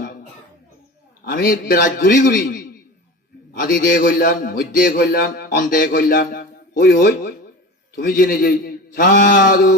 আমি বেড়াজ ঘুরি ঘুরি আদি দিয়ে কইলাম মধ্যে কইলাম অন্তে কইলাম হই হই তুমি জেনে যে সাধু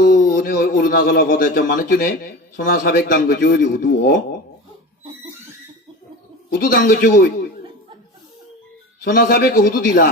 অরুণাচল পথে মানে চুনে সোনা সাবেক দান করছি ওই হুদু হুদু দান করছি ওই সোনা সাবেক হুদু দিলা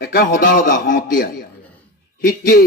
একা হদা হদা হতিয়া হিতে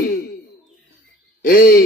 এই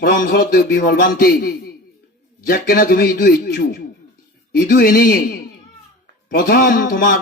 ফরম শরৎ বিমল বান্তি যেখানে তুমি ইদু ইচ্ছু ইদু এনে প্রথম তোমার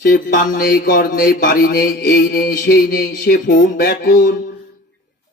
সে পান নেই কর নেই বাড়ি নেই এই নেই সেই নেই সে ফোন ব্যাকুন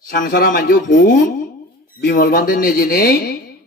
সংসারা মানছেও ফোন বিমল বান্ধের নেজে নেই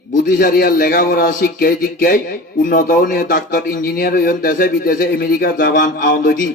বুদ্ধিচারিয়ার লেখাপড়া শিক্ষায় দীক্ষায় উন্নত ডাক্তার ইঞ্জিনিয়ার দেশে বিদেশে আমেরিকা জাপান আওয়ান্দি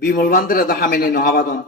বিমল বান্ধের এটা হামে নেই হাবাদন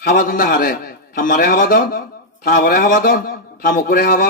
হাবাদন হারে থামারে হাবাদন থাবরে হাবাদন থামকরে হাবা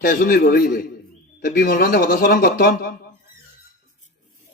ঠেসু নির্ভর দে তা বিমল বান্ধে হতা স্মরণ করতাম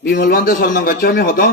বিমল বান্ধে স্মরণ করছো আমি হতম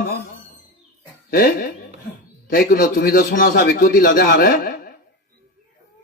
তাই কোন তুমি তো সোনা সাবেক দিলা দে হারে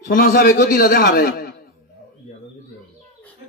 সোনা সাবেক দিলা দে হারে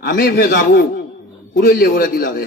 আমি ফেজাবো হুড়লে বলে দিলা দে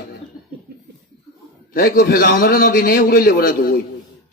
তাই কো ফেজাউনরে নদী নেই হুড়লে বলে দই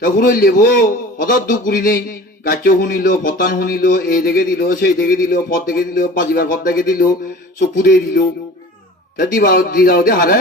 তা হুড়লে বো হত দুঃখ করি নেই গাছ শুনিল পতান শুনিল এই দেখে দিল সেই দেখে দিল পথ দেখে দিল পাঁচিবার পথ দেখে দিল চকু দিয়ে দিল তা দিবাও দে হারে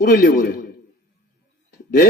হুড়লে বলে দে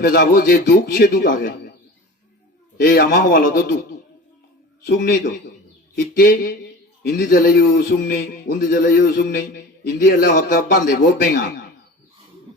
ফেজাবো যে দুঃখ সে দুঃখ আগে এই আমার হওয়ালো তো দুঃখ সুখ নেই তো হিতে হিন্দি চলে সুখ নেই উন্দি চলে সুখ নেই হিন্দি এলে হতে বান্ধে বো বেঙা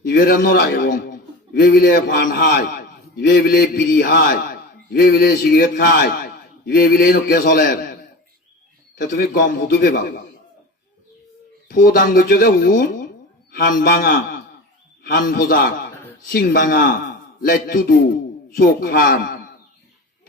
ইবেরা নোরা এবং ইবে বিলে পান হায় ইবে বিলে বিড়ি হায় ইবে বিলে সিগারেট খায় ইবে বিলে নকে চলে তা তুমি গম হুদু পেবা ফু দাম গইছ যে হুন হান বাঙা হান ভোজা সিং বাঙা লেটুদু চোখ হান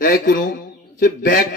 তাই কোনো সে ব্যাগ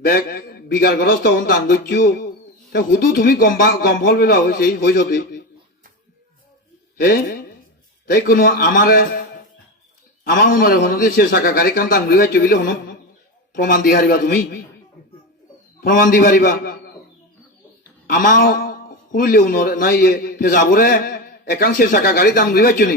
ব্যাগ বিগার গরজ তখন দান গইছো তা হুদু তুমি গম ফল পেলা হয়েছে হয়েছতে হে তাই কোনো আমার মনে হলো যে সে শাখা গাড়ি কান দান গইছো বলে হনো প্রমাণ দি হারিবা তুমি প্রমাণ দি পারিবা আমার কুড়িলেও নাই ফেজাবরে একান সে শাখা গাড়ি দাম গইছো নি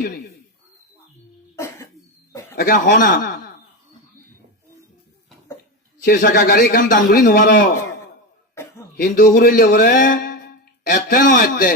একা হনা সে শাখা গাড়ি কান দাম গুলি নোমার হিন্দু হুরিলে বরে এতে ন এতে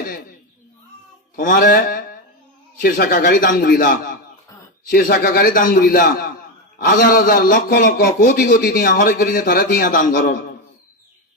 তোমারে সে শাখা গাড়ি দান গুলিলা সে শাখা গাড়ি দান গুলিলা হাজার হাজার লক্ষ লক্ষ কোটি কোটি দিয়া হরে করিনে তারা দিয়া দান কর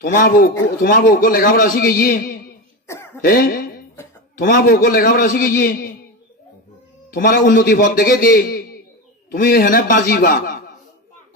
তোমার বউকে লেখাপড়া শিখে গিয়ে হে তোমার বউকে লেখাপড়া শিখে গিয়ে তোমার উন্নতি পথ দেখে দে তুমি হেনে বাজিবা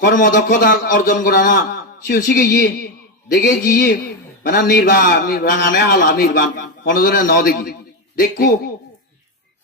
কর্মদক্ষতা অর্জন করা না শিখে গিয়ে দেখে গিয়ে মানে নির্বাণ রাঙানে হালা নির্বাণ কোনজনে ন দেখি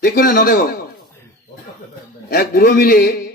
দেখো না দেখো এক বুড়ো মিলে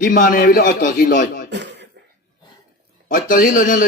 ডিমানে বলে অত্যশীল লয়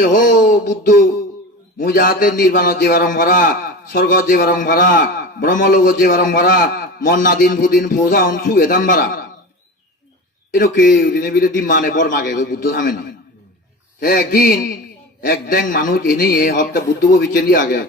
হো বুদ্ধ মুই যাহাতে নির্বাণ যেবারং ভরা স্বর্গ যেবারং ভরা ব্রহ্মলোক যেবারং ভরা মন্না দিন ফুদিন ফোজা অংশু এদান ভরা এরকে বিলে ডিমানে বর মাগে বুদ্ধ থামে না একদিন এক ড্যাং মানুষ এনে হপ্তা বুদ্ধ বিচেন দিয়ে আগে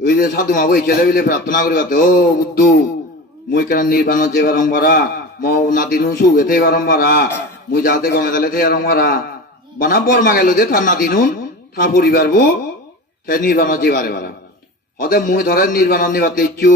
ওই যে সাধু মাবো ইচ্ছা বিলে প্রার্থনা করে ও বুদ্ধ মুই কেন নির্বাণ যেবারং ভরা নাতিন উঁচু এতে বারং ভরা মুই যাতে গমে তালে থে আরং ভরা বানা বর মাগেল যে থার নাতিনুন থা পরিবার বু থে নির্বাণ যেবারে বারা হতে মুই ধরে নির্বাণ নিবাতে ইচ্ছু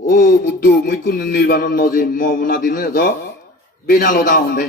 ও বুদ্ধ মুই কোন নির্বাণ নজে নাতিনু জ বেনালো দাও দে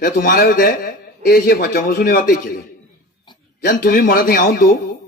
তে তোমারে দে এসে পচঙ্গ শুনিবাতে ইচ্ছে যেন তুমি মনে থেঙাউন তো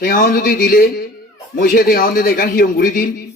ঠেঙাউন যদি দিলে মই সে ঠেঙাউন দিলে এখান হিয়ংগুড়ি দিন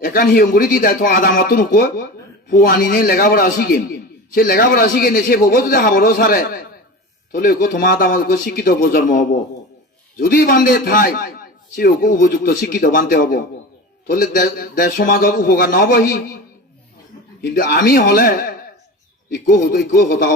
একান হিয়ংগুড়ি দি তাই তো আদা মতো নুকো ফু আনি নে লেখাপড়া শিখেন সে লেখাপড়া শিখে নে সে বউ যদি হাবড়ও সারে তাহলে ওকে তোমার আদা মতো শিক্ষিত প্রজন্ম হব যদি বান্ধে থাই সে ওকে উপযুক্ত শিক্ষিত বানতে হব তাহলে দেশ সমাজত উপকার নহবহি কিন্তু আমি হলে ইকো হতা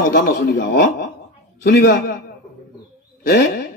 হতা নশুনিবা শুনিবা হে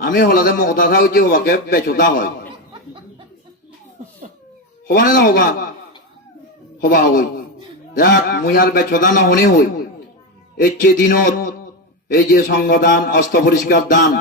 আমি হলাতে মোক কথা হচ্ছে হবাকে বেচতা হয় হবা না হবা হবা হই দেখ মুই আর বেচতা না হনে হই এই যে দিনত এই যে সঙ্গদান অস্ত্র পরিষ্কার দান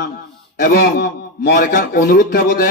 এবং মর এখান অনুরোধ থাকতে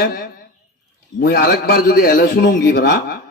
মুই আরেকবার যদি এলে শুনুঙ্গি ভরা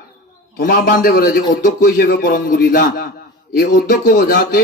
তোমার বান্ধে বলে যে অধ্যক্ষ হিসেবে পরণ করিলা এই অধ্যক্ষ যাতে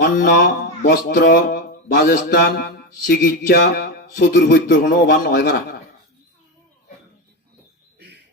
অন্ন বস্ত্র বাসস্থান চিকিৎসা চতুর্বৈদ্য কোনো অভাব নয় ভাড়া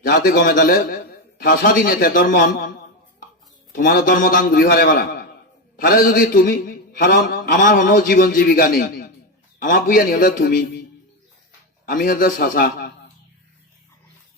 যাতে গমে তাহলে থাসা দিনে তে ধর্মন তোমার ধর্মদান ঘুরি ভারে ভাড়া তাহলে যদি তুমি কারণ আমার হনো জীবন জীবিকা নেই আমার বুঝানি হলে তুমি আমি হলে শাসা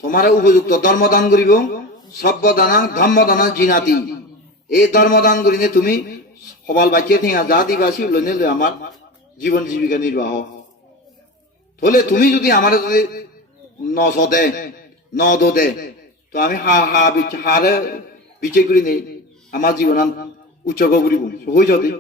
তোমার উপযুক্ত ধর্মদান করিব সভ্যদানা ধর্মদানা জিনাতি এই ধর্মদান করিনে তুমি সবাল বাঁচিয়ে থেকে যা দিবাসী লইনে আমার জীবন জীবিকা নির্বাহ তাহলে তুমি যদি আমার যদি নদে নদে তো আমি হারে বিচে করি নেই আমার জীবন উচ্চক করিব হয়ে যদি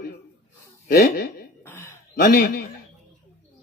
হে নানি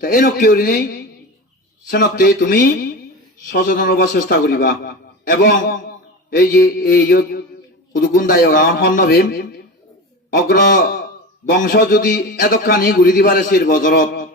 তা এনক কেউ নেই সেনতে তুমি সচেতন হবার চেষ্টা করিবা এবং এই যে এই হুদুকুন দায়ক হন্ন ভীম অগ্র বংশ যদি এতখানি ঘুরি দিবারে সের বজরত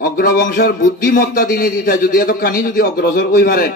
অগ্রবংশর বুদ্ধিমত্তা দিনে দিতে যদি এতখানি যদি অগ্রসর ওইবারে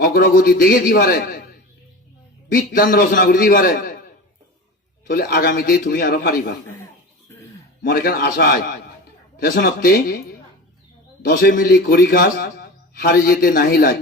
অগ্রগতি দেখে দিবারে বিজ্ঞান রচনা করে দিবারে তাহলে আগামীতে তুমি আরো পারিবা মনে কেন আশায় তেসনতে 10 মিলি করি খাস হারি যেতে নাহিলাই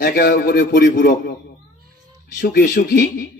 একে অপরে পরিপূরক সুখে সুখী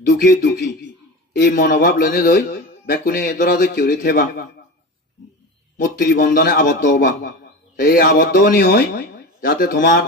দুঃখে দুঃখী এই মনোভাব লনে লই বেকুনে দরা দই চুরি থেবা মূর্তি বন্ধনে আবদ্ধ হবা এই আবদ্ধ নি হই যাতে তোমার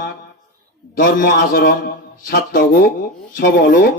ধর্ম আচরণ সার্থক হোক সবল হোক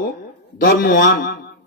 ধর্মওয়ান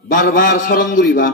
বারবার স্মরণ করিবা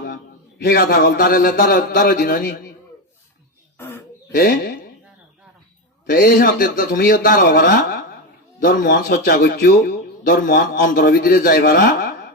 হে কথা বল তারেলে তার দিন হয়নি হে এই সাথে তুমি দাঁড়াও পারা ধর্মওয়ান চর্চা করছো ধর্মওয়ান অন্তর ভিতরে যাই পারা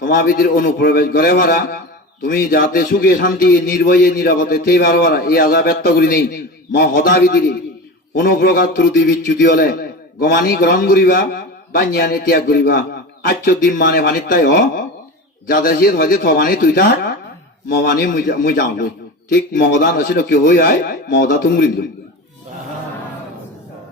তোমার ভিতরে অনুপ্রবেশ করে পারা তুমি যাতে সুখে শান্তি নির্ভয়ে নিরাপদে তেই পারো পারা এই আজা ব্যর্থ করি নেই মহদা ভিতরে কোন প্রকার ত্রুটি বিচ্যুতি হলে গমানি গ্রহণ করিবা বা জ্ঞানে ত্যাগ করিবা আচ্য দিন মানে ভানির তাই যাদের সে হয়তো থবানি তুই থাক মহানি মুই যাও ঠিক মহদান আছে কি হই হয় মহদা তুমি